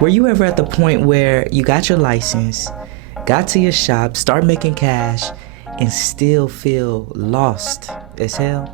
Were you ever at the point where you got your license, got to your shop, start making cash, and still feel lost as hell?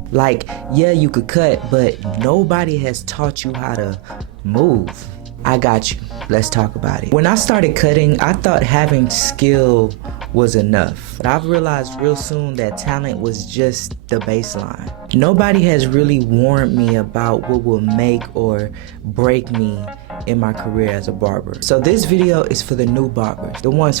Like, yeah, you could cut, but nobody has taught you how to move. I got you. Let's talk about it. When I started cutting, I thought having skill was enough. But I've realized real soon that talent was just the baseline. Nobody has really warned me about what will make or break me in my career as a barber. So this video is for the new barbers, the ones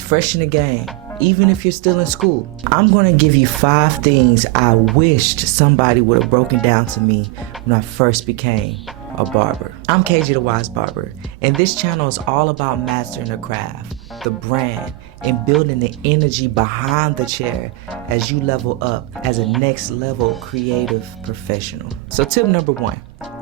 fresh in the game. Even if you're still in school, I'm gonna give you 5 things I wished somebody would have broken down to me when I first became a barber. I'm KJ the Wise Barber, and this channel is all about mastering the craft, the brand, and building the energy behind the chair as you level up as a next level creative professional. So tip number 1,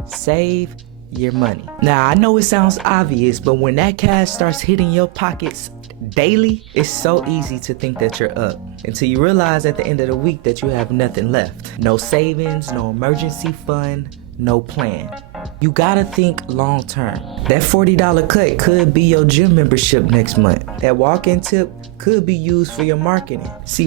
save your money. Now I know it sounds obvious, but when that cash starts hitting your pockets daily, it's so easy to think that you're up until you realize at the end of the week that you have nothing left. No savings, no emergency fund, no plan. You gotta think long term. That $40 cut could be your gym membership next month. That walk-in tip could be used for your marketing. See,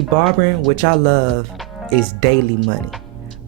barbering, which I love, is daily money,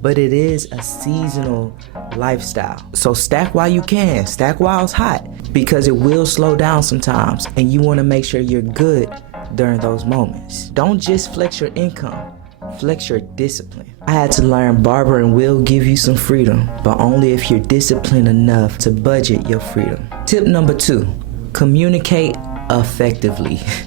but it is a seasonal lifestyle. So stack while you can, stack while it's hot, because it will slow down sometimes, and you wanna make sure you're good during those moments. Don't just flex your income, flex your discipline. I had to learn barbering will give you some freedom, but only if you're disciplined enough to budget your freedom. Tip number 2, communicate effectively.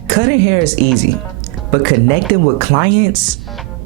Cutting hair is easy, but connecting with clients,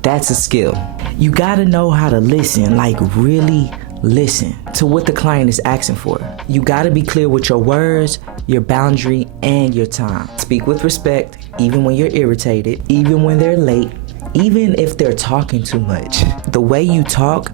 that's a skill. You gotta know how to listen, like really listen to what the client is asking for. You gotta be clear with your words, your boundary, and your time. Speak with respect, even when you're irritated, even when they're late, even if they're talking too much. The way you talk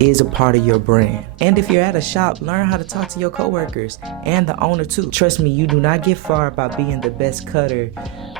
is a part of your brand. And if you're at a shop, learn how to talk to your coworkers and the owner too. Trust me, you do not get far by being the best cutter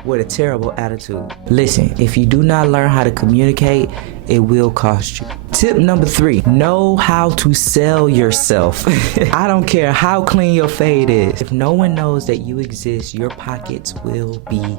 with a terrible attitude. Listen, if you do not learn how to communicate, it will cost you. Tip number 3, know how to sell yourself. I don't care how clean your fade is. If no one knows that you exist, your pockets will be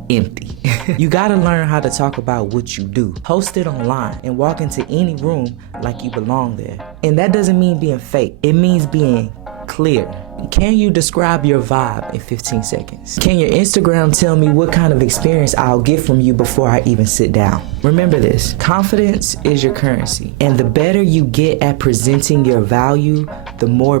empty. You gotta learn how to talk about what you do. Post it online and walk into any room like you belong there. And that doesn't mean being fake. It means being clear. Can you describe your vibe in 15 seconds? Can your Instagram tell me what kind of experience I'll get from you before I even sit down? Remember this, confidence is your currency. And the better you get at presenting your value, the more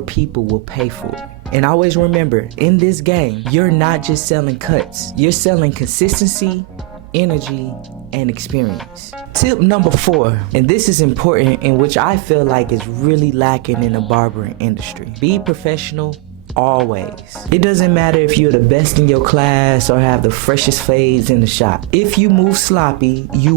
people will pay for it. And always remember, in this game, you're not just selling cuts. You're selling consistency, energy, and experience. Tip number 4, and this is important, and which I feel like is really lacking in the barbering industry. Be professional always. It doesn't matter if you're the best in your class or have the freshest fades in the shop. If you move sloppy, you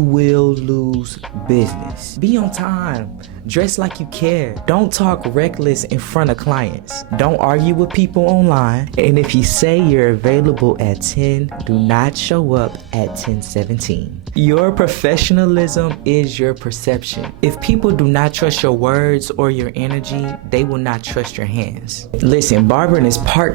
will lose business. Be on time. Dress like you care. Don't talk reckless in front of clients. Don't argue with people online. And if you say you're available at 10, do not show up at 10:17. Your professionalism is your perception. If people do not trust your words or your energy, they will not trust your hands. Listen, barbering is part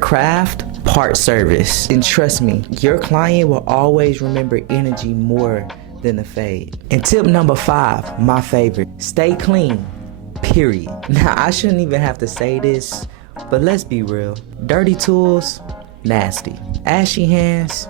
craft, part service. And trust me, your client will always remember energy more than the fade. And tip number 5, my favorite, stay clean, period. Now, I shouldn't even have to say this, but let's be real. Dirty tools, nasty. Ashy hands,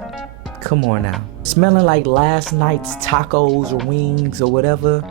come on now. Smelling like last night's tacos or wings or whatever?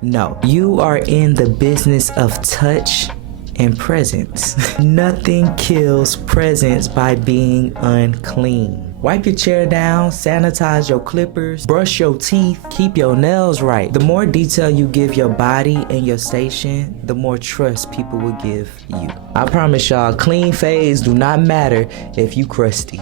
No. You are in the business of touch and presence. Nothing kills presence by being unclean. Wipe your chair down, sanitize your clippers, brush your teeth, keep your nails right. The more detail you give your body and your station, the more trust people will give you. I promise y'all, clean fades do not matter if you crusty.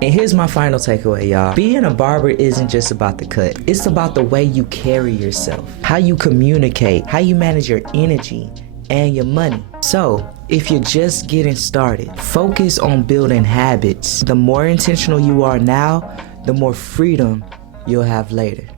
And here's my final takeaway, y'all. Being a barber isn't just about the cut. It's about the way you carry yourself, how you communicate, how you manage your energy and your money. So, if you're just getting started, focus on building habits. The more intentional you are now, the more freedom you'll have later.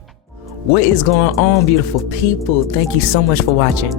What is going on, beautiful people? Thank you so much for watching.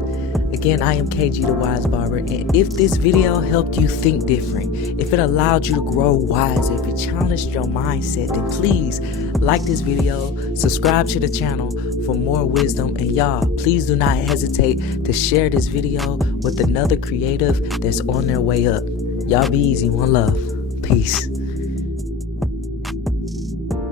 Again, I am KG the Wise Barber, and if this video helped you think different, if it allowed you to grow wise, if it challenged your mindset, then please like this video, subscribe to the channel for more wisdom, and y'all, please do not hesitate to share this video with another creative that's on their way up. Y'all be easy. One love. Peace.